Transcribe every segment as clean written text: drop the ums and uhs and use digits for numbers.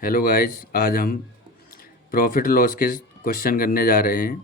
Hello guys, आज हम profit loss के क्वेश्चन करने जा रहे हैं।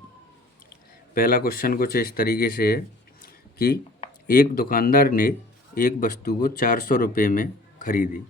पहला क्वेश्चन कुछ इस तरीके से है कि एक दुकानदार ने एक वस्तु को 400 रुपये में खरीदी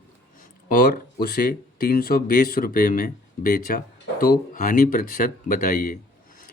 और उसे 320 रुपये में बेचा, तो हानि प्रतिशत बताइए।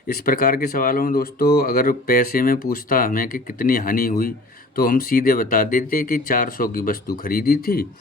इस प्रकार के सवालों में दोस्तों अगर पैसे में पूछता हमें कि कितनी हानि हुई, तो हम सीधे बता देते कि 400 की वस्तु खरीदी थी,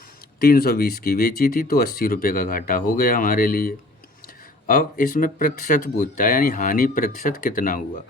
320 की बेची थी, तो 80 रुपये का घाटा हो गया हमारे लिए। अब इसमें प्रतिशत पूछता है, यानी हानि प्रतिशत कितना हुआ,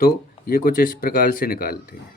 तो ये कुछ इस प्रकार से निकालते हैं।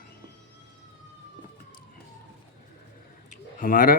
हमारा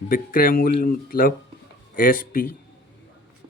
विक्रय मूल्य मतलब एसपी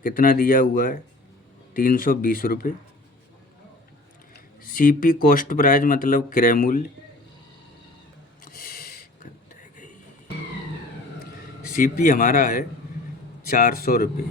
कितना दिया हुआ है, 320 रुपये। सीपी कॉस्ट प्राइस मतलब क्रय मूल्य, सीपी हमारा है 400 रुपये।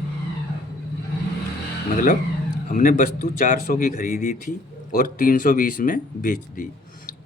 मतलब हमने वस्तु 400 की खरीदी थी और 320 में बेच दी,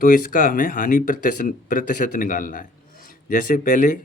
तो इसका हमें हानि प्रतिशत निकालना है। जैसे पहले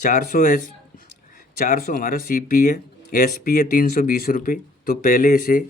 400 हमारा सीपी है, एसपी है 320 रुपये, तो पहले इसे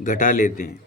घटा लेते हैं।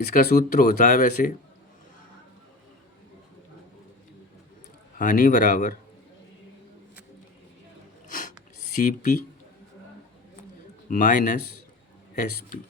इसका सूत्र होता है वैसे हानि बराबर सीपी माइनस एसपी।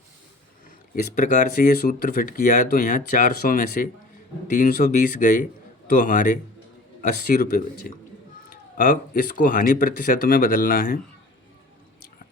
इस प्रकार से ये सूत्र फिट किया है, तो यहाँ 400 में से 320 गए तो हमारे 80 रुपये बचे। अब इसको हानि प्रतिशत में बदलना है,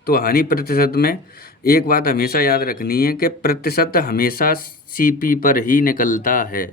तो हानि प्रतिशत में एक बात हमेशा याद रखनी है कि प्रतिशत हमेशा सीपी पर ही निकलता है।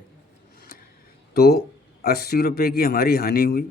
तो 80 रुपये की हमारी हानि हुई,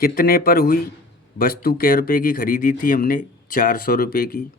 कितने पर हुई? वस्तु कै रुपये की खरीदी थी हमने, 400 रुपये की,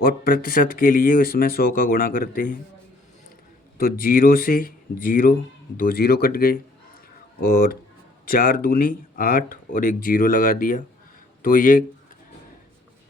और प्रतिशत के लिए इसमें 100 का गुणा करते हैं, तो 0 से 0, 2 जीरो कट गए, और 4 दूनी 8 और 1 जीरो लगा दिया, तो ये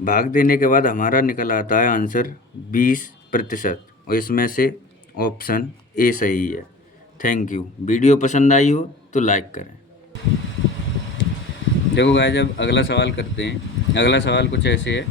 भाग देने के बाद हमारा निकल आता है आंसर 20%, और इसमें से ऑप्शन ए सही है। Thank you. वीडियो पसंद आई हो तो लाइक करें। देखो गाइस, अब अगला सवाल करते हैं। अगला सवाल कुछ ऐसे है,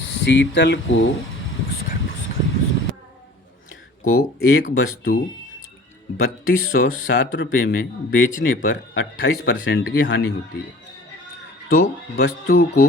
शीतल को एक वस्तु 3207 रुपये में बेचने पर 28% की हानि होती है, तो वस्तु को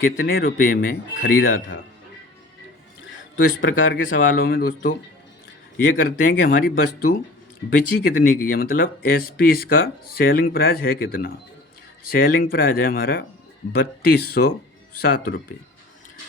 कितने रुपये में खरीदा था? तो इस प्रकार के सवालों में दोस्तों ये करते हैं कि हमारी वस्तु बेची कितने की है, मतलब एसपी, इसका सेलिंग प्राइस है कितना। सेलिंग प्राइस है हमारा 3207 रुपये।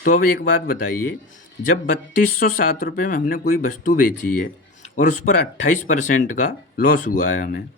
तो अब एक बात बताइए, जब 3207 रुपये में हमने कोई वस्तु बेची है और उस पर 28% का लॉस हुआ है हमें,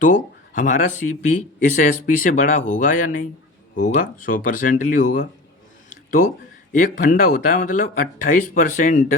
तो हमारा सीपी इस एसपी से बड़ा होगा या नहीं होगा? 100% होगा। तो एक फंडा होता है, मतलब 28%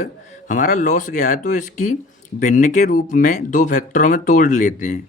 हमारा लॉस गया है, तो इसकी भिन्न के रूप में 2 फैक्टरों में तोड़ लेते हैं।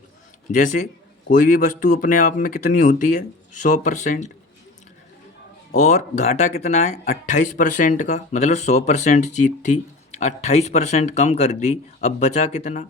जैसे कोई भी वस्तु अपने आप में कितनी होती है, 100%, और घाटा कितना है 28% का, मतलब 100% चीज थी, 28% कम कर दी, अब बचा कितना,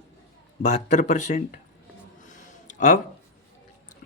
72%। अब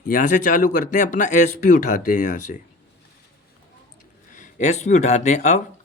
यहाँ से चालू करते हैं, अपना एसपी उठाते हैं, यहाँ से एसपी उठाते हैं। अब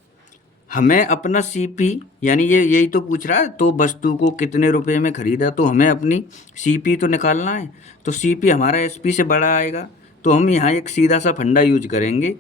हमें अपना सीपी, यानी ये यही तो पूछ रहा है, तो वस्तु को कितने रुपए में खरीदा, तो हमें अपनी सीपी तो निकालना है, तो सीपी हमारा एसपी से बड़ा आएगा। तो हम यहाँ एक सीधा सा फंडा यूज करेंगे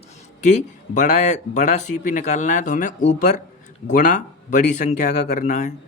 कि बड़ा सीपी निकालना है, तो हमें ऊपर गुणा बड़ी संख्या का करना है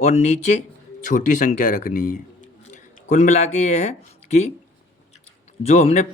और नीचे छोटी संख्या रखनी है। कुल मिला के ये है कि जो हमने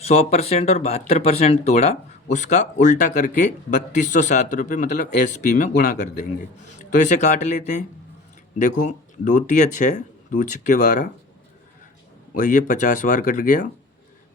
100% और 72% तोड़ा, उसका उल्टा करके 3207 रुपये मतलब एसपी में गुणा कर देंगे। तो इसे काट लेते हैं। देखो 2 तिया 6, 2 छक्के 12, और ये 50 बार कट गया,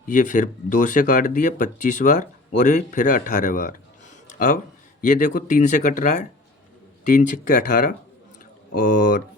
ये फिर 2 से काट दिया 25 बार, और ये फिर 18 बार। अब ये देखो 3 से कट रहा है, 3 छक्के 18, और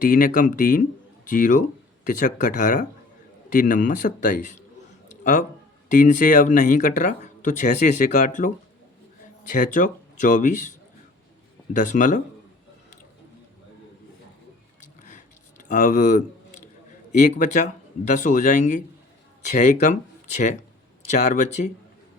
3 एकम 3, 0, तिछक 18, 3 नम्मा 27। अब 3 से अब नहीं कट रहा, तो 6 से इसे काट लो, 6 चौक 24 दशमलव। अब 1 बचा, 10 हो जाएंगे, 6 एकम 6, 4 बचे,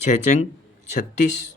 6 चंग 36।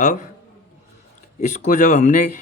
अब इसको जब हमने,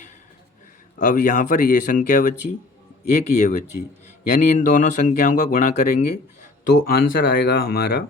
अब यहाँ पर ये संख्या बची, एक ये बची, यानी इन दोनों संख्याओं का गुणा करेंगे तो आंसर आएगा हमारा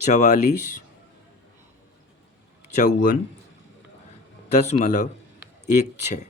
44,54.16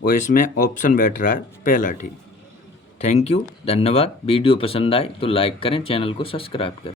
और इसमें ऑप्शन बैठ रहा है पहला। ठीक, थैंक यू, धन्यवाद। वीडियो पसंद आए तो लाइक करें, चैनल को सब्सक्राइब करें।